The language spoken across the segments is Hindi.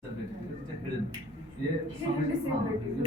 ये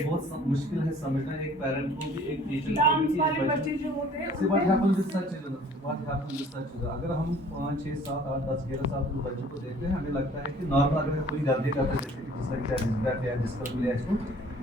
बहुत मुश्किल है समझना एक पेरेंट को भी एक टीचर को भी बच्चे जो होते हैं अगर हम 5, 6, 7, 8, 10, 11 साल के बच्चों को देखते हैं, हमें लगता है कि नॉर्मल अगर कोई गलती करता है जैसे कि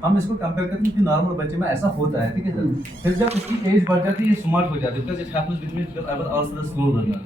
हम इसको कंपेयर करते हैं कि नॉर्मल बच्चे में ऐसा होता है, ठीक है सर। फिर जब इसकी एज बढ़ जाती है ये स्मार्ट हो जाती है, because it happens with me because I was also the slow learner.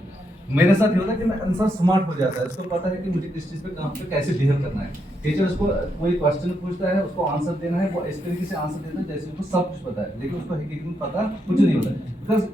मेरे साथ ये होता है कि मैं इंसान स्मार्ट हो जाता है, उसको पता है कि मुझे किस चीज़ पे काम पे कैसे बिहेव करना है। टीचर उसको कोई क्वेश्चन पूछता है, उसको आंसर देना है, वो इस तरीके से आंसर देता है जैसे उसको सब कुछ पता है, लेकिन उसको हकीकत में पता कुछ नहीं होता है, बिकॉज़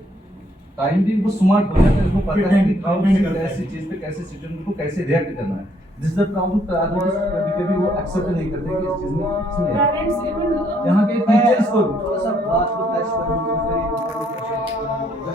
टाइम भी वो स्मार्ट हो जाता है, उसको पता है कि कब कैसी चीज़ पे कैसे सिचुएशन को कैसे रिएक्ट करना है। दिस इज द प्रॉब्लम, कभी-कभी वो एक्सेप्ट नहीं करते कि इस चीज़ में कुछ नहीं है। पेरेंट्स इवन यहाँ के टीचर्स को थोड़ा सा बात को टच करूंगा, very important question.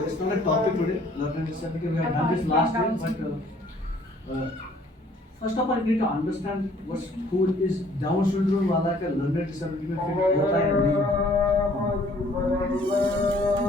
It's not a topic today, learning disability, we have done this last year, but first of all you need to understand what who is Down syndrome वाला का लर्निंग डिसेबिलिटी में फिट होता है नहीं।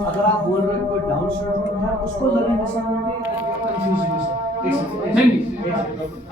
अगर आप बोल रहे हो कोई डाउन सिंड्रोम है उसको लर्निंग डिसेबिलिटी, कंफ्यूजिंग है सर। नहीं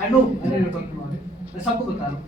I know you talking about it, मैं सबको बता रहा हूँ।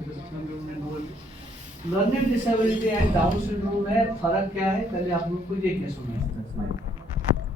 Learning disability and down syndrome में फर्क क्या है, पहले आप लोग को ये क्या सुना है।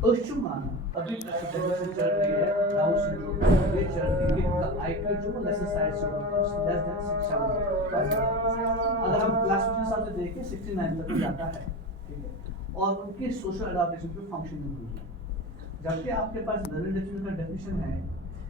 अभी डेफिनेशन चल रही है डाउन सिंड्रोम ये चल रही है का आईक्यू जो लेसर साइज से होता है लेस देन 6 अगर हम क्लासिफिकेशन हिसाब से देखें 69 तक जाता है, ठीक है, और उनके सोशल एडाप्टेशन पे फंक्शन इंप्रूव है। जबकि आपके पास लर्निंग डिसेबिलिटी का डेफिनेशन है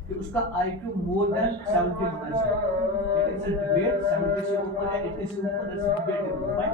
कि उसका आईक्यू मोर देन 70 होना चाहिए, ठीक है। इट्स अ डिबेट 70 से ऊपर या 80 से ऊपर, that's debatable, fine.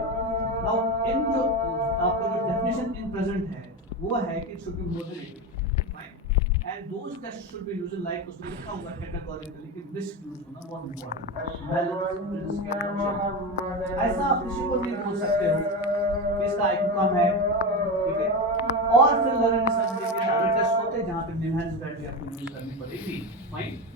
Now in जो आपका जो डेफिनेशन इन प्रेजेंट है वो है कि it should be more than 80, fine, and those test should be used like उसमें लिखा हुआ है कैटेगोरिकली कि मिस यूज होना बहुत इंपॉर्टेंट है। ऐसा आप किसी को नहीं बोल सकते हो कि इसका आईक्यू कम है, ठीक है। और फिर लर्निंग डिसेबिलिटी के सारे टेस्ट होते हैं जहाँ पे निम्हांस बैटरी आपको यूज करनी पड़ेगी, फाइन।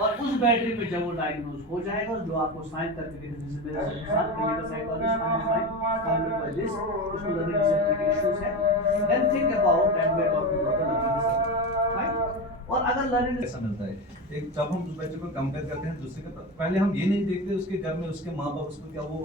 और उस बैटरी पे जब वो डायग्नोज हो जाएगा, जो आपको साइन करके दिस इज मेरा इंसान clinical psychologist fine by this उसको लर्निंग डिसेबिलिटी इश्यूज है, then think about and we are talking about learning disability, fine. और अगर लर्निंग ऐसा मिलता है एक, जब हम उस बच्चे को कंपेयर करते हैं दूसरे के, पहले हम ये नहीं देखते उसके घर में उसके माँ बाप उसको क्या वो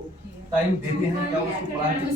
टाइम देते हैं, क्या उसको पढ़ाते हैं,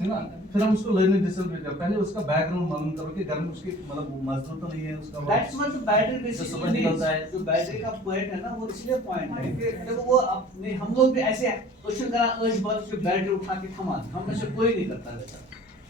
है ना। फिर हम उसको लर्निंग डिसेबिलिटी करते हैं, पहले उसका बैकग्राउंड मालूम करो कि घर में उसके मतलब मजदूर तो नहीं है उसका, that's what the battery basically निकलता है। जो बैटरी का पॉइंट है ना वो इसलिए पॉइंट है कि देखो वो अपने हम लोग भी ऐसे क्वेश्चन करा अर्ज बल से बैटरी उठा के थमा, हम में से कोई नहीं करता वैसा,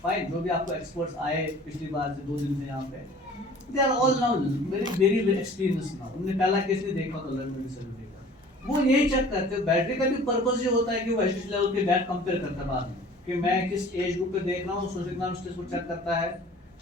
फाइन। जो भी आपको एक्सपर्ट्स आए पिछली बार से 2 दिन से यहाँ पे, they are all now very experience now, उन्होंने पहला केस नहीं देखा तो लर्निंग डिसेबिलिटी का। वो यही चेक करते हैं, बैटरी का भी पर्पस ये होता है कि वो एसएस लेवल के बैट कंपेयर करता है बाद में कि मैं किस एज ग्रुप पे देख रहा हूँ, सोशल इकोनॉमिक स्टेटस को चेक करता है,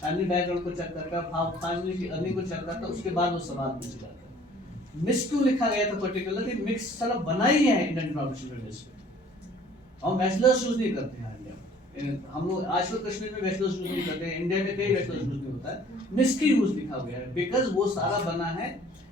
फैमिली बैकग्राउंड को चेक करता है, फैमिली की अर्निंग को चेक करता है, उसके बाद वो सवाल पूछ जाता है। मिस क्यों लिखा गया था पर्टिकुलरली, मिक्स सारा बना ही है इंडियन इकोनॉमिक स्टेटस पे। हम बैचलर्स यूज नहीं करते हैं इंडिया में, हम लोग आजकल कश्मीर में बैचलर्स यूज नहीं करते हैं, इंडिया में कई बैचलर्स यूज नहीं होता है, मिस की यूज लिखा गया है बिकॉज वो सारा बना है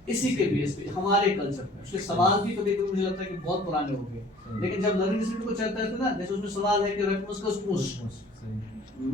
इसी के बेस पे हमारे कल्चर पे। उसके सवाल भी कभी कभी मुझे लगता है कि बहुत पुराने हो गए, लेकिन जब लर्निंग डिसेबिलिटी को चेक करते ना, जैसे उसमें सवाल है कि रेक्टमस का स्पूस,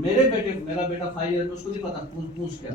मेरा बेटा 5 ईयर में उसको नहीं पता पूछ क्या,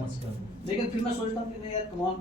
लेकिन फिर मैं सोचता हूँ कि नहीं यार कम ऑन,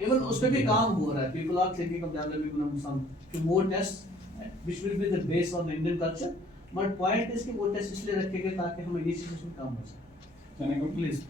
इवन उस पे भी काम हो रहा है, people are thinking of developing some more test which will be the base on Indian culture, but point is कि वो टेस्ट इसलिए रखे गए ताकि हमें ये चीज़ में काम हो सके। प्लीज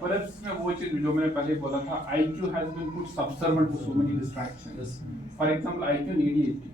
perhaps में वो चीज जो मैंने पहले बोला था, IQ has been put subservient to so many distractions. For example, IQ and ADHD.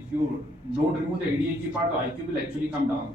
If you don't remove the ADHD part, the IQ will actually come down.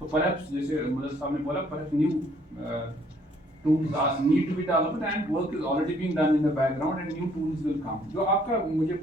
So perhaps जैसे मुझे साहब ने बोला, perhaps new tools need to be developed and work is already being done in the background and new tools will come. जो आपका मुझे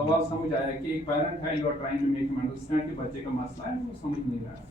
सवाल समझ आया कि एक parent है, you are trying to make him understand कि बच्चे का मसला है, वो समझ नहीं रहा है,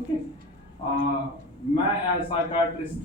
okay? मैं as psychiatrist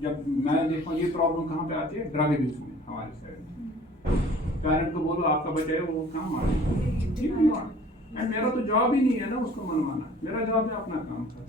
जब मैं देखूँ ये प्रॉब्लम कहाँ पे आती है, ड्रग यूज में हमारे साइड में। पेरेंट को बोलो आपका बच्चा है वो कहाँ मारे, एंड मेरा तो जॉब ही नहीं है ना उसको मनवाना, मेरा जॉब है अपना काम करना।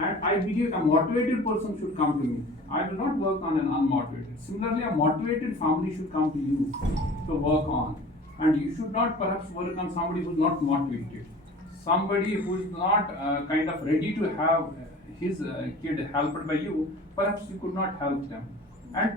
And I believe a motivated person should come to me. I do not work on an unmotivated. Similarly, a motivated family should come to you to work on, and you should not perhaps work on somebody who is not motivated, somebody who is not kind of ready to have his kid helped by you. Perhaps you could not help them, and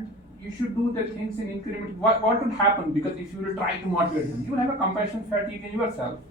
you should do the things in increment. What would happen? Because if you will try to motivate them, you will have a compassion fatigue in yourself.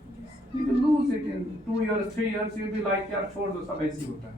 You will lose it in 2 years, 3 years. You will be like, यार छोड़ दो सब ऐसे होता है.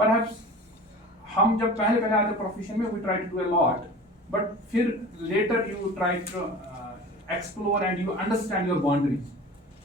Perhaps हम जब पहले आते प्रोफेशन में we try to do a lot, but फिर later you try to explore and you understand your boundaries.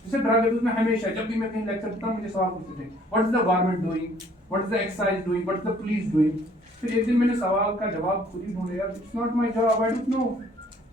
जैसे ड्रग अब्यूज में हमेशा जब भी मैं कहीं लेक्चर देता हूँ मुझे सवाल पूछते थे what is the government doing, what is the excise doing, what is the police doing. फिर एक दिन मैंने सवाल का जवाब खुद ही ढूंढ लिया. It's not my job, I don't know,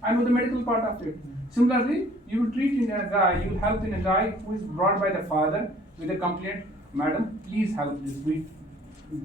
I know the medical part of it. Similarly, you will treat in a guy, you will help in a guy who is brought by the father with a complaint, madam, please help this. We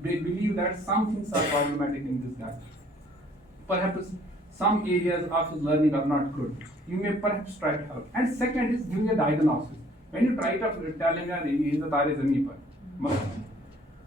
believe that some things are problematic in this guy. Perhaps some areas of his learning are not good. You may perhaps try to help. And second is giving a diagnosis. When you try to telling a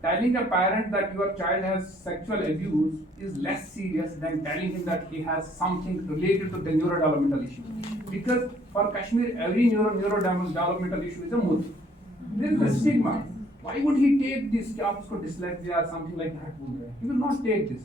telling a parent that your child has sexual abuse is less serious than telling him that he has something related to the neurodevelopmental issue. Because for Kashmir, every neurodevelopmental issue is a myth. There is a stigma. Why would he take this? आप उसको dyslexia or something like that बोल रहे हैं. He will not take this.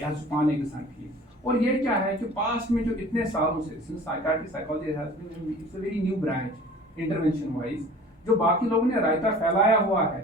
यार छुपाने के साथ ठीक. और ये क्या है कि पास्ट में जो इतने सालों से psychiatry psychology has been it's a very new branch intervention wise, जो बाकी लोगों ने रायता फैलाया हुआ है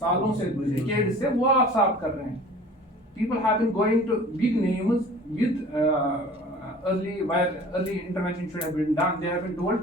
सालों से डिकेड से, वो आप साफ कर रहे हैं. People have been going to big names with early intervention should have been done. They have been told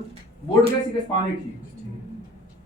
board गए सीधे पानी ठीक.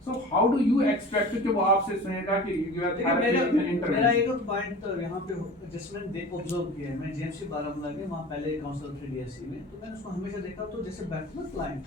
So how do you expect कि वो आपसे सुनेगा कि you have therapy and intervention? मेरा एक और पॉइंट तो यहाँ पे जिसमें ऑब्जर्व किया है, मैं जेएमसी बारामूला के वहाँ पहले काउंसलर थे डीएससी में, तो मैंने उसको हमेशा देखा तो जैसे बैठते ना क्लाइंट,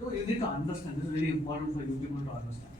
तो you need to understand, this is very important for you people to understand.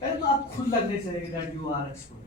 पहले तो आप खुद लगने चाहिए दैट यू आर एक्सपर्ट.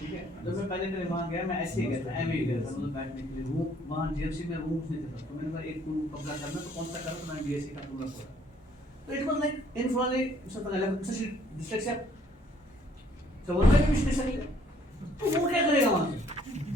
ठीक है, जब मैं पहले मेरे वहाँ गया, मैं ऐसे ही गया था, एमए गया था, मतलब बैठने के लिए. रूम वहाँ जेएमसी में रूम्स नहीं थे, तो मैंने कहा एक रूम कब्जा करना, तो कौन सा करूँ, तो मैंने डीएससी का पूरा खोला. So it was like informally, such dyslexia. तो वो क्या मिस्टेक है? तो वो क्या करेगा वहाँ से?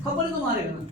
खबर तो मारेगा ना.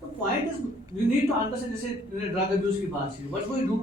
तो point is you need to understand, जैसे मैंने drug abuse की बात की. What we do?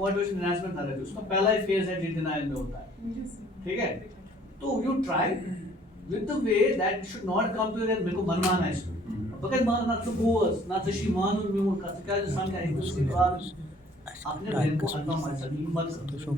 Motivation enhancement therapy. उसका पहला phase है denial में होता है. ठीक है? तो you try with the way that it should not come to you that मेरे को मनवाना है इसको. बगैर मानना तो बोस ना तो शी मानूं मैं वो क्या जो सामने है उसके बाद अपने ब्रेन को अल्फा मार सकती मत करो.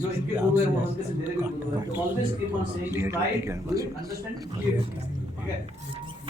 जो इनके गुरु है वो हमसे से मेरे भी गुरु है. तो always keep on saying try understand clear. ठीक है,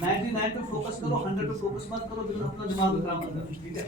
99 पे फोकस करो, 100 पे फोकस मत करो, बिल्कुल अपना दिमाग खराब मत करो. ठीक है,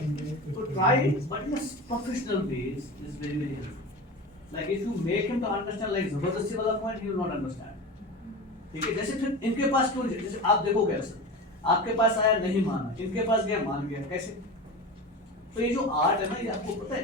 तो try but in a professional base is very very helpful. Like if you make him to understand like जबरदस्ती वाला point, he will not understand. ठीक है, जैसे फिर इनके पास क्यों, जैसे आप देखो कैसे आपके पास आया नहीं माना, इनके पास गया मान गया, कैसे? तो ये जो आर्ट है ना, ये आपको पता है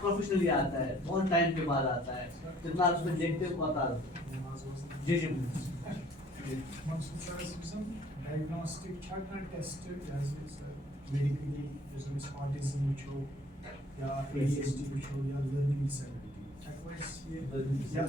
प्रोफेशनली आता है, बहुत टाइम के बाद आता है, जितना आप उसमें देखते हो आता है. जी जी डायग्नोस्टिक क्या टेस्ट जैसे मेडिकली जैसे मिस ऑटिज्म हो या ADHD हो या लर्निंग डिसेबिलिटी, या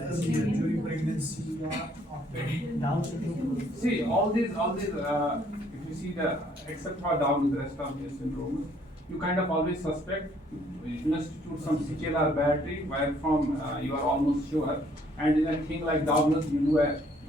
during pregnancy या after Down syndrome. See all these if you see the except for Down, the rest of the syndromes, you kind of always suspect, you institute some CRE battery where from you are almost sure, and in a thing like Downers you do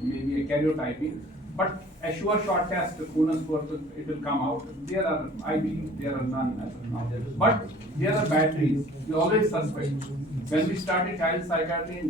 maybe a karyotyping, but a sure short test, Kuhn's score, it will come out. There are, I believe there are none as of now, but there are batteries you always suspect. When we started child psychiatry in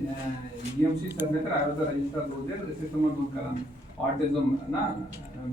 EMC Sarnetra, I was a registered lawyer, system autism,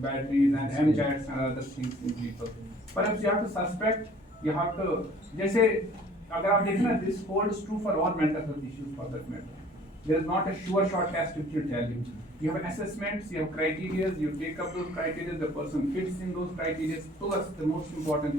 batteries and MCHATs and other things in people. Perhaps you have to suspect, you have to, जैसे अगर आप देखें ना, this holds true for all mental health issues for that matter. There is not a sure short test which will tell you. You have assessments, you have criteria, you take up those criteria, the person fits in those criteria. Plus, the most important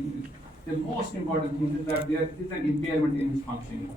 thing is that there is an impairment in his functioning.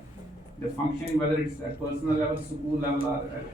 The functioning, whether it's at personal level, school level, or at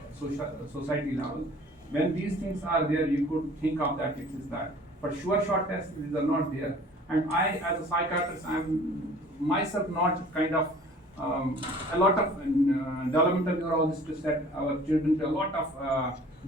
society level, when these things are there, you could think of that it is that. But sure short tests, these are not there. And I, as a psychiatrist, I'm myself not kind of a lot of developmental neurologists set our children to a lot of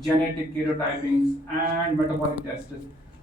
genetic karyotypings and metabolic tests.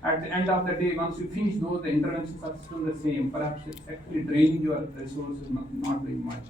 At the end of the day, once you finish those, the interventions are still the same. Perhaps it's actually draining your resources, not doing much.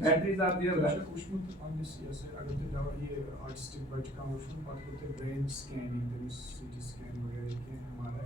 Batteries are there. That Ushmut on this, yes, अगर तो दवा ये artistic बच्चे का उष्मत बात करते हैं brain scanning, तो इस CT scan वगैरह के हमारा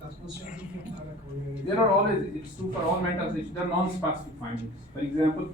that's what she has फर्क वगैरह. There are always, it's true for all mental issues, there are non-specific findings. For example,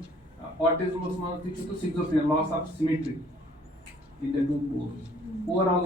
autism was one of the schizophrenia, loss of symmetry in the two poles, overall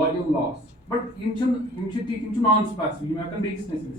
volume loss. But non-specific, you can be extensive.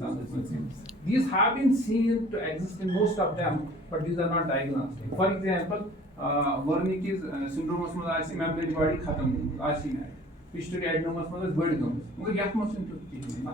These have been seen to exist in most of them, but these are not diagnostic. For example, Wernicke's syndrome was I memory body khatam, I see that. Pituitary adenomas was body gums.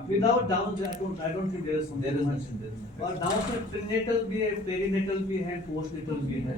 Without Down, I don't think there is something. There is nothing. और Down में prenatal भी है, perinatal भी है, postnatal भी है.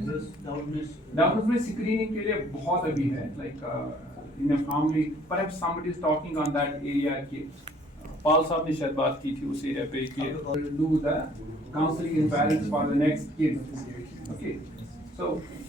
Down में screening के लिए बहुत अभी है, like in a family, perhaps somebody is talking on that area कि पाल साहब ने शायद बात की थी उस एरिया पे कि do the counseling in parents for the next kids. Okay, so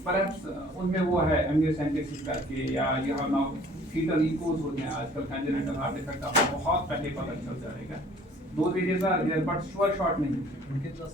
perhaps उनमें वो है amniocentesis करके या यहाँ ना fetal echoes होते हैं आजकल congenital heart defect आपको बहुत पहले पता चल जाएगा. Those areas are there, but sure shot नहीं. उनके पास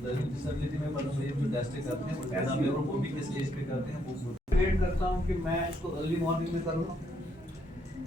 डिसेबिलिटी में मतलब ये जो टेस्ट करते हैं वो एग्जाम में वो भी किस एज पे करते हैं वो प्रेड करता हूँ कि मैं इसको अर्ली मॉर्निंग में करूँ.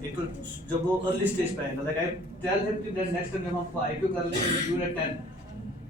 एक तो जब वो अर्ली स्टेज पे आएगा, like I tell him that next time जब हम IQ कर लेंगे, you at 10,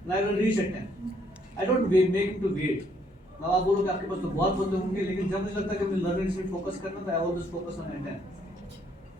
and I will reach at 10. I don't make him to wait. now आप बोलोगे आपके पास तो बहुत होते होंगे, लेकिन जब मुझे लगता है कि मुझे लर्निंग पे फोकस करना था, I always focus on 10.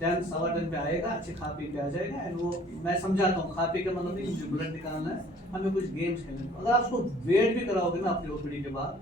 10 सवा 10 पे आएगा, अच्छे खा पी के आ जाएगा, एंड वो मैं समझाता हूँ खा पी का मतलब नहीं मुझे ब्लड निकालना है, हमें कुछ गेम्स खेलने. अगर आप उसको वेट भी कराओगे ना अपनी ओपीडी के बाद,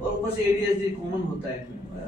और ऊपर से ADHD कॉमन होता है,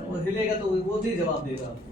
वो हिलेगा तो वो भी जवाब देगा आपको.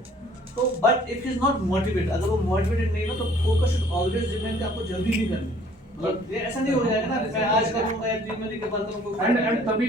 तो but if is not motivated, अगर वो मोटिवेटेड नहीं हो तो फोकस शुड ऑलवेज रिमेन कि आपको जल्दी नहीं करनी. मतलब ये ऐसा नहीं हो जाएगा ना मैं आज करूंगा या 3 महीने के बाद करूंगा. And तभी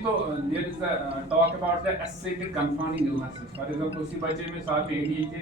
तो there is a talk about the associated confounding illnesses. For example, उसी बच्चे में साथ में ADHD,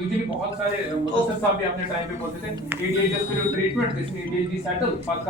यूजुअली बहुत सारे मुदस्सिर साहब भी अपने टाइम पे बोलते थे ADHD फिर ट्रीटमेंट इसमें ADHD सेटल बात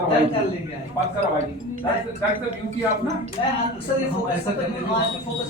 करवाइए. That's the beauty of ना. मैं अक्सर ये फोकस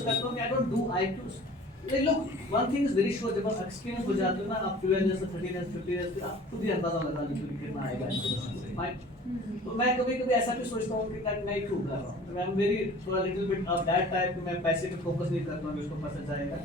करता हूं कि I don't do IQs. Like look, one thing is very sure, जब आप एक्सपीरियंस हो जाते हो ना, आप 12 years से 13 years 15 years आप खुद ही अंदाजा लगा लेते हो कितना आएगा. तो मैं कभी-कभी ऐसा भी सोचता हूँ कि मैं क्यों कर रहा हूँ. आई एम वेरी थोड़ा little bit of that type कि मैं पैसे पे फोकस नहीं करता हूँ, उसको पता जाएगा.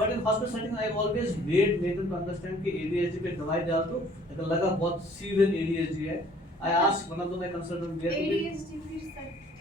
But in hospital setting I always made them to understand कि ADHD पे दवाई डाल दो, अगर लगा बहुत सीवियर ADHD है, I ask one of the my consultant there ADHD फिर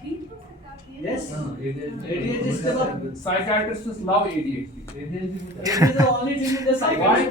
ठीक हो सकता है. Yes, ADHD is the Psychiatrists love ADHD. ADHD is the only thing in the psychiatry.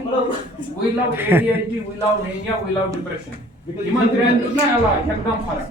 We love ADHD, we love mania, we love depression. Iman train दूसरा अलग एकदम फर्क.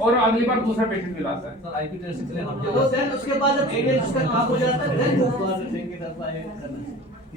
और अगली बार दूसरा पेशेंट मिलाता है. तो आईक्यू टेस्ट के लिए हम तो देन उसके बाद जब ADHD का काम हो जाता है देन वो बात देंगे दवाई करना.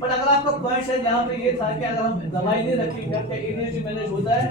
बट अगर आपका पॉइंट है यहाँ पे ये था कि अगर हम दवाई नहीं रखेंगे तो ADHD मैनेज होता है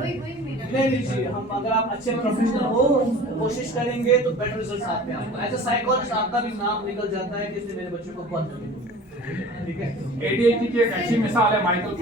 नहीं लीजिए. हम अगर आप अच्छे प्रोफेशनल हो कोशिश करेंगे तो बेटर रिजल्ट्स आते हैं. एज अ साइकोलॉजिस्ट आपका भी नाम निकल जाता है कि इसने मेरे बच्चे को बहुत ठीक है. ADHD की एक अच्छी मिसाल है Michael.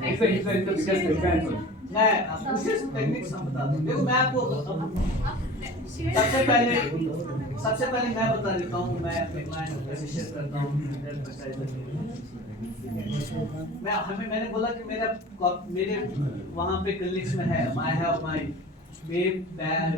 He's the biggest example. मैं आपको कुछ टेक्निक्स हम बता दूं. देखो मैं आपको सबसे पहले मैं बता देता हूँ मैं अपने क्लाइंट को कैसे शेयर करता हूँ. मैंने बोला कि मेरे वहाँ पे क्लिनिक्स में है I have my pen and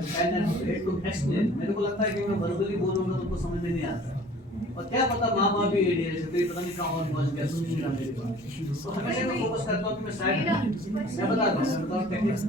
paper to explain. मेरे को लगता है कि मैं वर्बली बोलूँगा तो उनको समझ में नहीं आता. और क्या पता माँ बाप भी ADHD पता नहीं कहाँ और पहुँच गया सुन नहीं रहा मेरे पास. तो हमेशा मैं फोकस करता हूँ कि मैं साइड मैं बता रहा टेक्निक्स.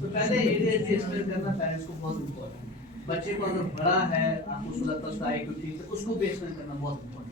तो पहले ADHD एक्सप्लेन करना पेरेंट्स को बहुत इम्पोर्टेंट. बच्चे को अगर बड़ा है आपको उसको लगता है उसका IQ ठीक है उसको भी एक्सप्लेन करना बहुत इम्पोर्टेंट.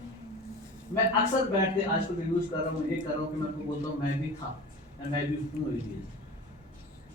मैं अक्सर बैठ के आजकल भी यूज कर रहा हूँ ये कर रहा हूँ कि मैं उनको बोलता हूँ मैं भी था या मैं भी हूँ ADHD,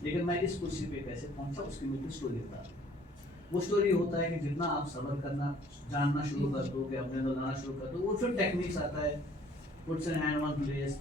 लेकिन मैं इस कुर्सी पे कैसे पहुँचा उसकी मुझे स्टोरी बता. वो स्टोरी होता है कि जितना आप सब्र करना जानना शुरू कर दो कि अपने अंदर लाना शुरू कर दो वो फिर टेक्निक्स आता है. Puts an hand one place,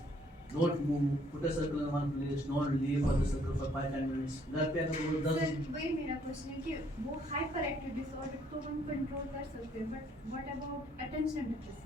don't move, put a circle in one place, don't leave for the circle for 5-10 minutes. घर पे अगर वो 10 वही मेरा क्वेश्चन है कि वो हाइपर एक्टिव डिसऑर्डर को हम कंट्रोल कर सकते हैं, but what about attention deficit?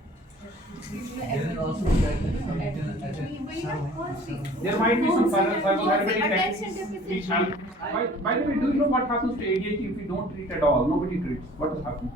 There is also that There might be some psychotherapeutic attention techniques deficit. which help. By the way, do you know what happens to ADHD if we don't treat at all? Nobody treats. What will happen?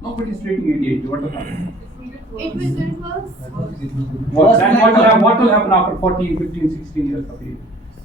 Nobody is treating ADHD. What will happen? It will reverse. What will happen after 14, 15, 16 years of age?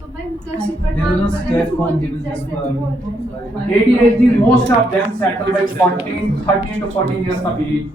So by Muktashi Pradhan, There is no but state form everyone given is just just for- involved. ADHD, most of them settle by 13 to 14 years of age.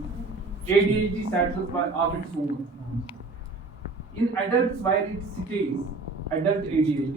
ADHD settles by of its own. In adults, where it stays, adult ADHD,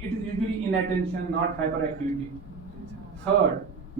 it is usually inattention, not hyperactivity. Third,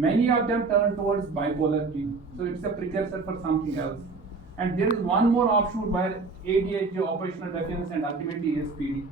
many of them turn towards bipolarity, so it's a precursor for something else. And there is one more offshoot where ADHD, operational defiance, and ultimately SPD.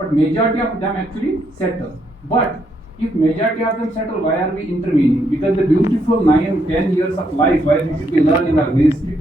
But majority of them actually settle. But if majority of them settle, why are we intervening? Because the beautiful 9-10 years of life where we should be learning are wasted.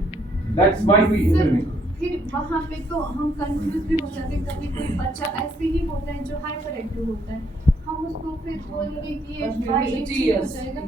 That's why we Sir, intervene. फिर वहाँ पे तो हम कंफ्यूज भी हो जाते हैं, कभी कोई बच्चा ऐसे ही होता है जो हाइपर एक्टिव होता है, हम उसको फिर बोलेंगे कि ये बाई हो जाएगा.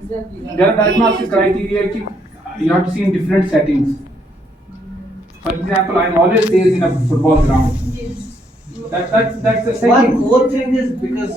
There are diagnostic criteria कि you have to see in different settings. For example, I'm always stays in a football ground. Yes. That's the One setting. core thing is because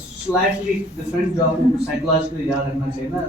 slightly different job psychologically याद रखना चाहिए ना.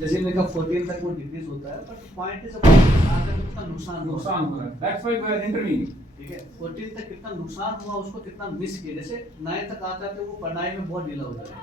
जैसे मैंने कहा 14 तक वो डिक्रीज होता है, but point is about आगे तो कितना नुकसान हो रहा है. That's why we are intervening. ठीक है, 14 तक कितना नुकसान हुआ, उसको कितना मिस किया. जैसे 9 तक आता है तो वो पढ़ाई में बहुत ढीला हो जाएगा,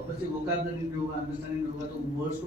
ऑब्वियसली वोकैबुलरी भी होगा, अंडरस्टैंडिंग भी होगा, तो वर्ड्स को,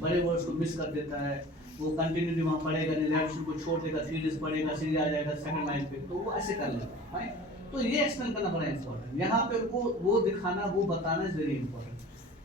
बड़े वर्ड्स को मिस कर देता है. वो कंटिन्यूटी वहाँ पढ़ेगा नहीं, रिएक्शन को छोड़ देगा, 3 डेज पढ़ेगा, सीधे आ जाएगा सेकंड लाइन पे, तो वो ऐसे कर लेगा. फाइन, तो ये एक्सप्लेन करना बड़ा इंपॉर्टेंट. यहाँ पे उनको वो दिखाना, वो बताना is very important.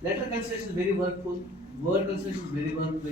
Letter consideration very workful, word consideration very workful,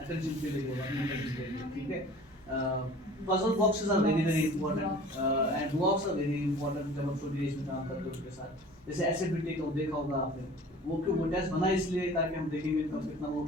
attention के लिए होगा. ठीक है, puzzle boxes are very important and walks are very important. जब हम छोटी एज में काम करते हैं उसके साथ, जैसे एसिबिलिटी को देखा होगा आपने, वो क्यों वो टेस्ट बना इसलिए ताकि हम देखेंगे कब कितना वो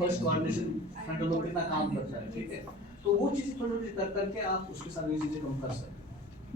फर्स्ट कोऑर्डिनेशन फ्रंटल लोब कितना काम करता है. ठीक है, तो वो चीज़ थोड़ी कर करके आप उसके साथ ये चीज़ें कम कर सकते हैं.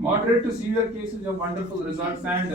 Moderate to severe cases have wonderful results, and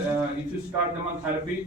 if you start them on therapy,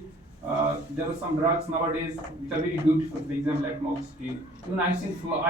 there are some drugs nowadays which are very beautiful. For example, like moxidil. Even I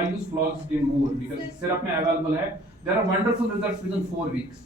use fluoxetine more because syrup mein available hai. There are wonderful results within 4 weeks.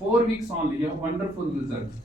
4 weeks only, you have wonderful results.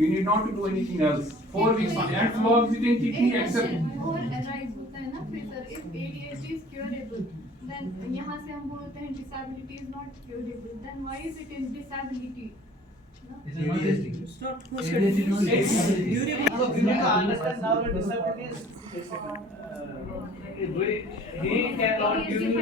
You need not to do anything else. 4 weeks only, and fluoxetine kidney except. और arise होता है ना फिर sir, if ADHD is curable, then यहाँ से हम बोलते हैं disability is not curable, then why is it in disability? It is not ADHD. It's not ADHD is not During- So you need to understand now that disability is he cannot give you. Can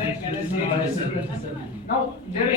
I say? Now, there is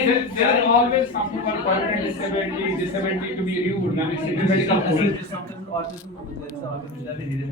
always something called permanent disability to be reviewed when it's in medical court. Sometimes autism, there is autism that is needed.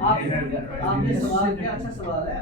आपने सवाल किया, अच्छा सवाल है.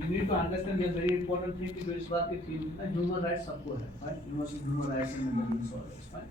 You need to understand the very important thing कि जो इस बात की थीम है, ह्यूमन राइट्स सबको है, right? Universal human rights and mental disorders, fine.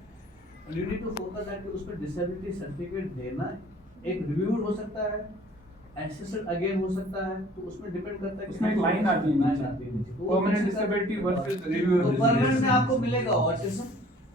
And you need to focus that कि उस पर disability certificate देना एक reviewed हो सकता है, assessed again हो सकता है, तो उसमें depend करता है कि उसमें एक line आती है नीचे. Permanent disability versus review. तो permanent में आपको मिलेगा autism,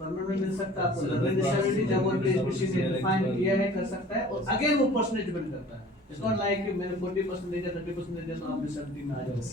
permanent में मिल सकता है आपको learning disability, जब वो PhD ने define किया है कर सकता है, और again वो personally depend करता है. It's not like कि मेरे 40% या 30% है तो आप disability में आ जाओगे.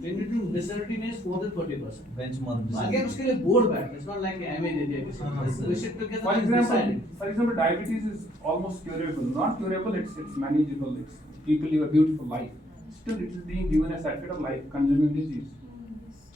When you do disability means more than 40%. Benchmark. Again उसके लिए board बैठता है. It's not like MA दे दिया किसी को. We sit together and decide. For example, diabetes is almost curable. Not curable, it's manageable. It's people live a beautiful life. Still, it is being given a certificate of life consuming disease.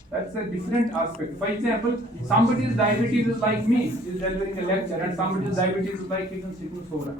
That's a different aspect. For example, somebody's diabetes is like me, is delivering a lecture, and somebody's diabetes is like he's in sickness over.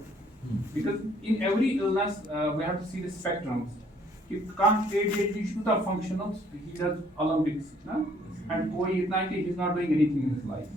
Because in every illness, we have to see the spectrums. If can't ADHD should have functional, he does Olympics, no? And koi itna कि he's not doing anything in his life.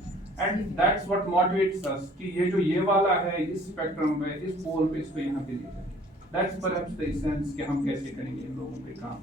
And that's what motivates us कि ये जो ये वाला है इस spectrum पे इस pole पे इसको यहाँ पे लेकर. That's perhaps the essence कि हम कैसे करेंगे इन लोगों पे काम.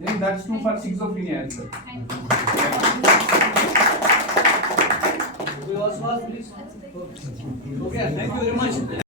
Then that's true for schizophrenia as well. We also ask please. Okay, thank you very much.